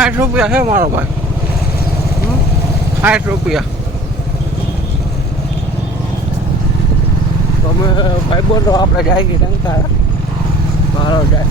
₹60 है मारो भाई, ₹60 तो मैं भाई बोल रहा हूँ आप जाएगी टंकारा मारो जाए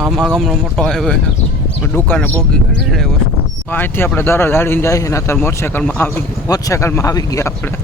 आमा गामनो मोटो हाईवे है दुकाने पोगी गई वस्तु અહીંથી આપણે દરરોજ હાડીને જાય છે ને અત્યારે મોટરસાઇકલમાં આવી ગયા આપણે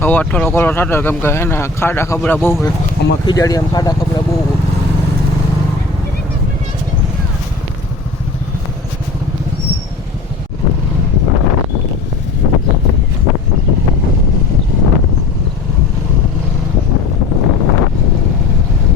અવાજ થોડો કોલો થતો કેમ કે હે ને ખાડા ખબડા બહુ હોય આમાં ખીજાડીયામાં ખાડા ખબડા બહુ હોય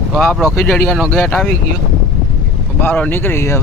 તો આપણો ખીજડીયાનો ગેટ આવી ગયો બહાર નીકળી ગયા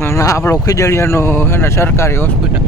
હવે આપણો ખીજડીયાનો છે ને સરકારી હોસ્પિટલ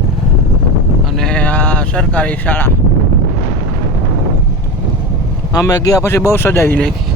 અને આ સરકારી શાળા અમે ગયા પછી બહુ સજાવી નાખી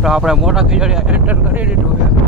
તો આપણે મોટા ખીજડીયા એન્ટર કરી દીધું છે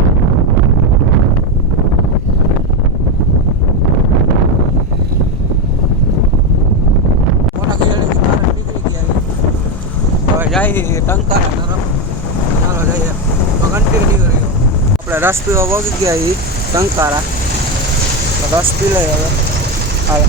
જાય ટંકારા તરફ ચાલો જઈએ તો કન્ટિન્યુ કરીએ આપણે રસ પીવા વગી ગયા એ ટંકારા તો રસ પી લઈએ હવે હાલ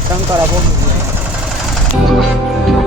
ટંકારા પહોંચી ગયા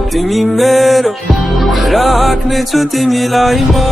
तिमी मेरो राख्ने छु तिमीलाई म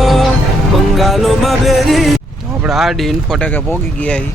बङ्गालोमा बेरी તો આપણે આડી ઇન્ફોટેકે પહોંચી ગયા એ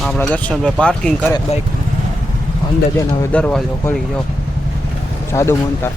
આપણા દર્શનભાઈ પાર્કિંગ કરે બાઇક અંદર જઈને હવે દરવાજો ખોલી જાઓ સાદુ મંતર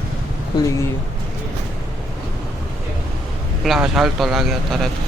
ખુલી ગયો ક્લાસ હાલતો લાગે અત્યારે તો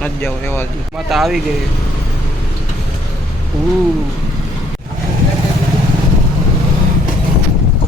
નથી જવું એવા જ માતા આવી ગઈ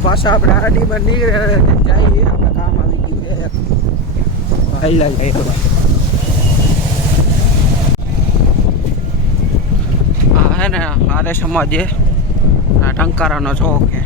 પાછા આપણે આડીમાં નીકળે જઈએ આપણે કામ આવી ગયું હાઈલા જાય હા હે ને આરે સમાજે ટંકારાનો ચોક છે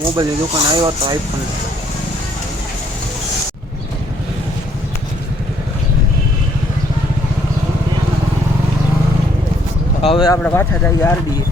મોબાઈલની દુકાન આવ્યો હતો આઈફોન હવે આપણે પાછા જઈએ આરડી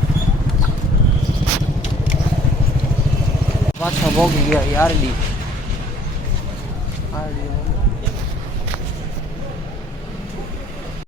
પાછા ભોગી ગયા આરડી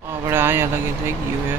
આપણે અહીંયા લગી થઈ ગયું છે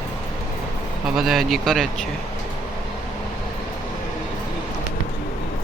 આ બધા હજી કરે જ છે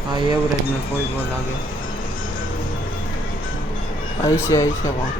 हाँ एवरेज में कोई वो लागे ऐसे वहाँ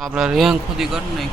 अपना रैंक खुद ही कर नहीं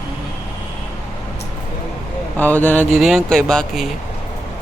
जी रैंक कई बाकी है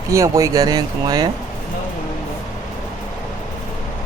क्या कोई का रैंक में है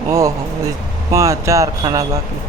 ओहो 5-4 खाना बाकी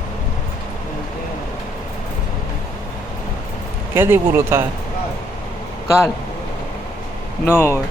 कैदी पूરું था काल नो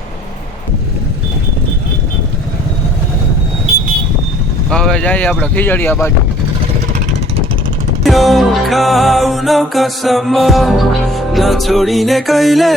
હવે જઈએ આપણે ખીજડીયા બાજુ खाउन कसम नछोडिने कहिले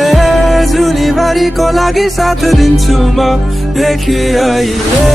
जुनीबारीको लागि साथ दिन्छु म देखि अहिले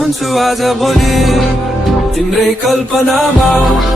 हुन्छु आज भोलि तिम्रै कल्पनामा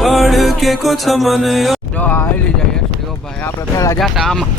अड्केको छ मन જો આલી જાય એસટીઓ ભાઈ આપણે પહેલા જાતા આમાં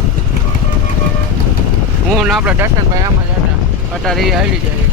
હું ને આપણે દર્શનભાઈ આમાં જાતા અત્યારે એ આલી જાય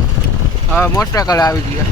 હવે મોટરસાઇકલ આવી ગયા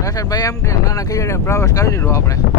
દર્શનભાઈ એમ કે નાના ખીજડીયા પ્રવાસ કરી લીધો આપણે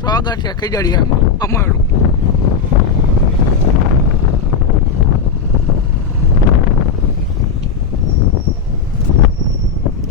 સ્વાગત છે ખીજડીયામાં અમારું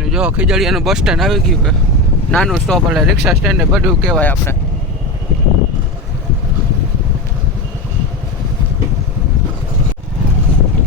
જો ખીજડીયાનું બસ સ્ટેન્ડ આવી ગયું કે નાનું સ્ટોપ એટલે રિક્ષા સ્ટેન્ડ બધું કહેવાય આપણે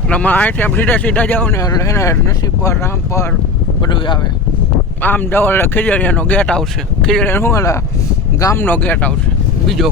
એટલે અહીંથી આમ સીધા સીધા જાઓ ને એટલે એને નસીબ પર રામ પર બધું આવે. આમ જાઓ એટલે ખીજડીયાનો ગેટ આવશે. ખીજડીયા શું એટલે ગામનો ગેટ આવશે. બીજો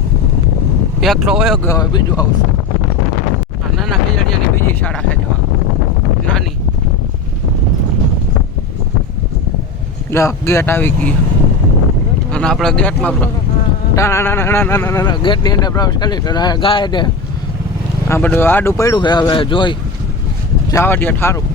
એકલો હોય કે હવે બીજો આવશે. આ નાના ખીજડીયાની બીજી શાળા છે જો નાની. ગેટ આવી ગઈ અને આપણે ગેટમાં નાના ગેટની અંદર પ્રવેશ કરી ગાય ને આ બધું આડું પડ્યું છે. હવે જોઈ જવા દે ઠારું.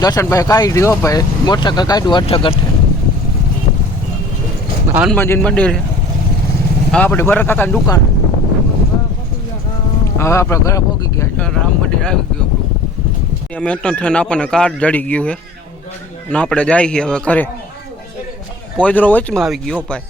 દર્શનભાઈ કાઢી દીધો ભાઈ મોટરસાઇકલ કાઢ્યું અડચક હનુમાનજી મંદિર છે. હા આપણે ભરત કાકાની દુકાન. હવે આપણે ઘરે પહોંચી ગયા. રામ મંદિર આવી ગયું આપણું. મેટન થઈને આપણને કાર્ડ જડી ગયું છે ને આપણે જાય છીએ હવે ઘરે. પોદરો વચમાં આવી ગયો ભાઈ.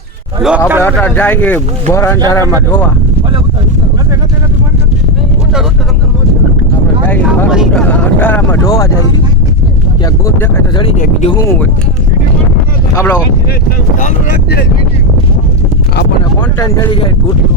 આપણે અત્યારે જાય છીએ ભરાંધારામાં જોવા. આપણે જાય અંધારામાં જોવા જાય. ક્યાંક ભૂત દેખાય તો ચડી જાય. બીજું શું હોય આપણને કોન્ટેન્ટ મળી જાય ભૂતનો.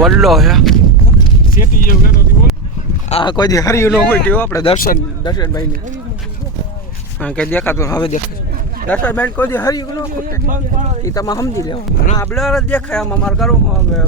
વડલો છે આ કોઈ હર્યું ન હોય તેવું આપણે દર્શનભાઈને કે દેખાતું હવે દેખાય. દર્શનભાઈ કોઈ હર્યું ન ખૂટે એ તમે સમજી લેવો. અને આ બ્લર જ દેખાય આમાં મારે કરવું હવે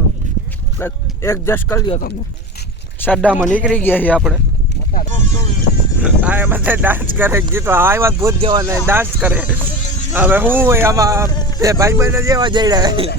એડજસ્ટ કરી લ્યો તમે. સડ્ડામાં નીકળી ગયા છીએ આપણે. આ બધા ડાન્સ કરે ગીતો આવ્યા ભૂત જેવા ડાન્સ કરે. હવે શું હોય આમાં એ ભાઈ બહેનો જેવા જઈ રહ્યા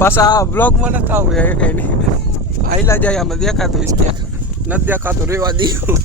પાછા બ્લોગમાં નથી આવું એ કંઈ નહીં. હાઈલા જાય આમાં દેખાતું ક્યાંક નથી દેખાતું રેવા દીધું.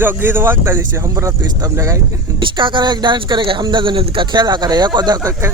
જો ગીત વાગતા જશે સંભળાતું તમને કાંઈ ઈસ્કા કરે ડાન્સ કરે કે અમદાવાદ નથી ખેલા કરે એકો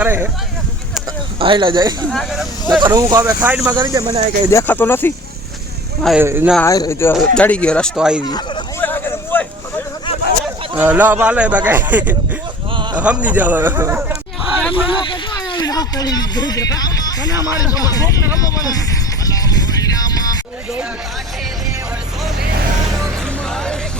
કરે હાઈલા જાય. નકર હું હવે સાઈડમાં કરી દે મને કંઈ દેખાતું નથી. ના ચડી ગયો રસ્તો આવી રહ્યો. લો બાલે બાકી સમજી જાવ.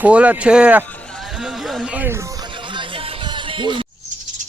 ફૂલ જ છે.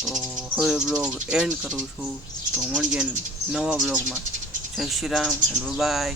તો હવે બ્લોગ એન્ડ કરું છું. તો મળીએ નવા બ્લોગમાં. જય શ્રી રામ એન્ડ બાય.